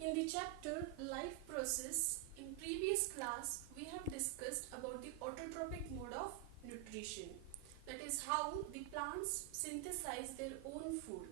In the chapter Life Process, in previous class we have discussed about the autotrophic mode of nutrition. That is how the plants synthesize their own food.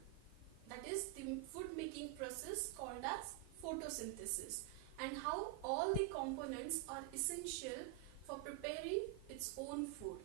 That is the food making process called as photosynthesis, and how all the components are essential for preparing its own food.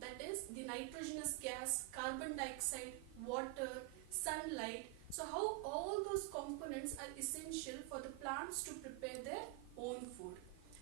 That is the nitrogenous gas, carbon dioxide, water, sunlight. So how all those components are essential for the plants to prepare their own food,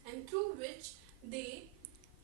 and through which they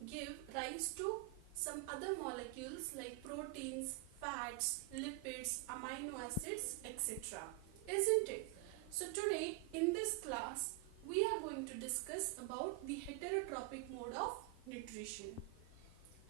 give rise to some other molecules like proteins, fats, lipids, amino acids, etc. Isn't it? So today in this class we are going to discuss about the heterotrophic mode of nutrition.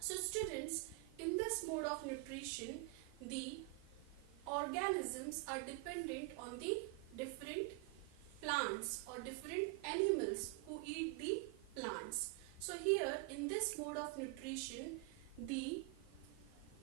So students, in this mode of nutrition, the organisms are dependent on the different plants or different animals who eat the plants. So here in this mode of nutrition, the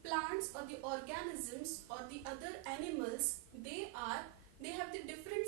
plants or the organisms or the other animals, they have the different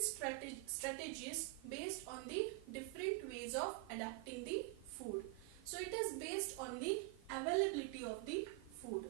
strategies based on the different ways of adapting the food. So it is based on the availability of the food,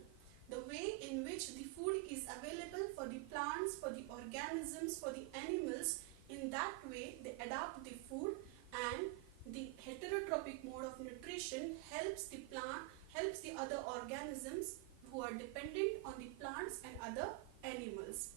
the way in which the food is available for the plants, for the organisms, for the animals. In that way they adapt the food, and the heterotrophic mode of nutrition helps the other organisms who are dependent on the plants and other animals.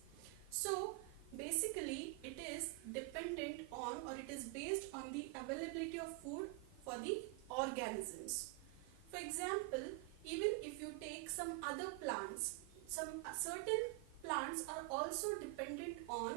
So basically it is dependent on, or it is based on the availability of food for the organisms. For example, even if you take some other plants, some certain plants are also dependent on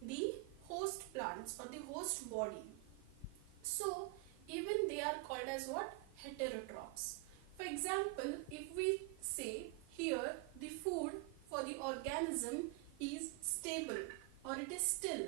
the host plants or the host body. So even they are called as what? Heterotrophs. For example, if we say here the food for the organism is stable, or it is still,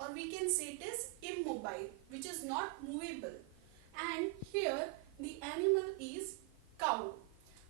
or we can say it is immobile, which is not movable, and here the animal is cow.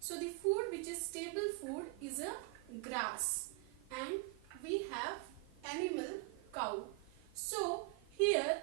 So the food which is stable food is a grass, and we have animal cow. So here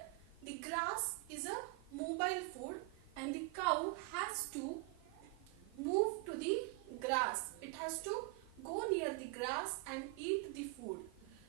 the grass is a mobile food, and the cow has to move to the grass. It has to go near the grass and eat the food.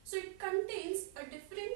So it contains a different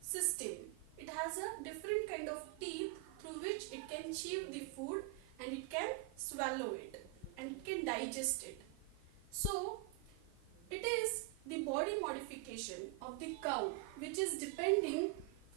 system. It has a different kind of teeth through which it can chew the food, and it can swallow it, and it can digest it. So it is the body modification of the cow which is depending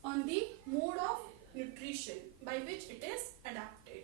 on the mode of nutrition by which it is adapted.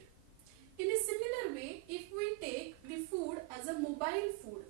In a similar way, if we take the food as a mobile food,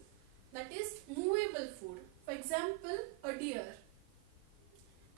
that is movable food, for example a deer,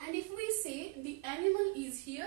and if we say the animal is here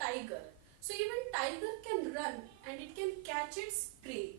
tiger, so even tiger can run and it can catch its prey.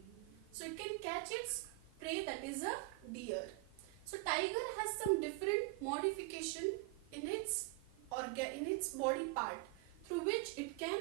So it can catch its prey, that is a deer. So tiger has some different modification in its body part through which it can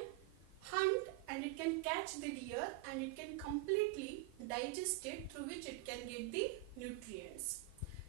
hunt and it can catch the deer, and it can completely digest it, through which it can get the nutrients.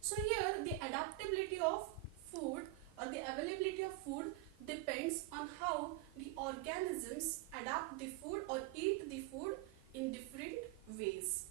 So here the adaptability of food or the availability of food depends on how the organisms adapt the food or eat the food in different ways.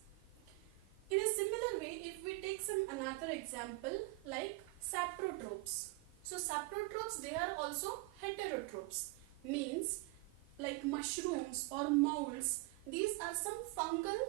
In a similar way, if we take another example like saprotrophs. So saprotrophs, they are also heterotrophs, means like mushrooms or molds. These are some fungal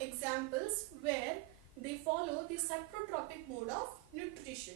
examples where they follow the saprotrophic mode of nutrition,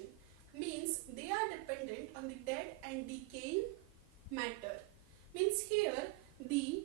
means they are dependent on the dead and decaying matter. Means here the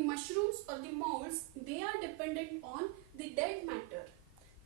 mushrooms or the molds, they are dependent on the dead matter.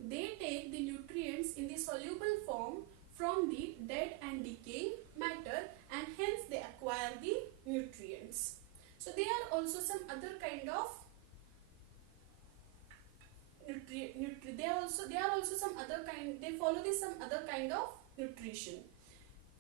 They take the nutrients in the soluble form from the dead and decaying matter, and hence they acquire the nutrients. So they are also some other kind of they follow some other kind of nutrition.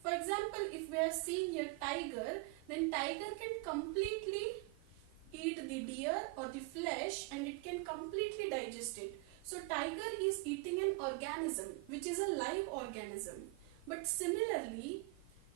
For example, if we are seeing here tiger, then tiger can completely eat the deer or the flesh, and it can completely digest it. So tiger is eating an organism which is a live organism. But similarly,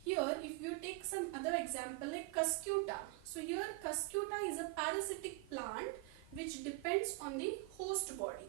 here if you take some other example like Cuscuta. So here Cuscuta is a parasitic plant which depends on the host body.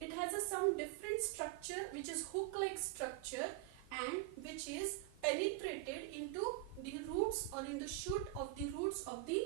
It has some different structure which is hook-like structure and which is penetrated into the roots or in the shoot of the roots of the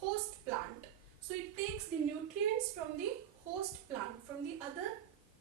host plant. So it takes the nutrients from the host plant, from the other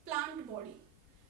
plant body,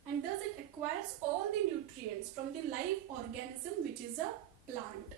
and thus it acquires all the nutrients from the live organism which is a plant.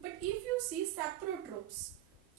But if you see saprotrophs,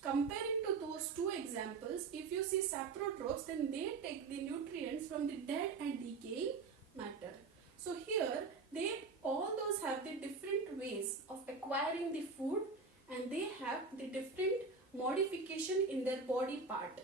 comparing to those two examples, if you see saprotrophs, then they take the nutrients from the dead and decaying matter. So here they all those have the different ways of acquiring the food, and they have the different modification in their body part.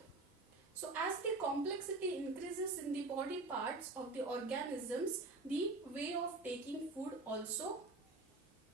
So as the complexity increases in the body parts of the organisms, the way of taking food also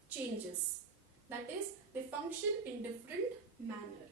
changes. That is, they function in different manner.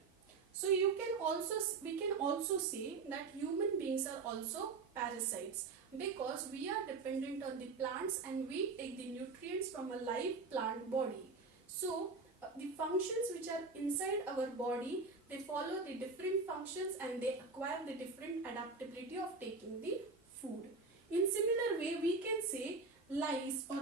So we can also say that human beings are also parasites, because we are dependent on the plants and we take the nutrients from a live plant body. So the functions which are inside our body, they follow the different functions and they acquire the different adaptability of taking the food. In similar way, we can say lice or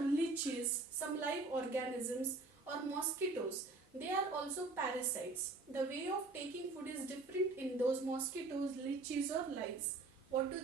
leeches, some live organisms, or mosquitoes, they are also parasites. The way of taking food is different in those mosquitoes, leeches or lice. What do?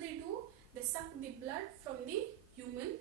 They suck the blood from the human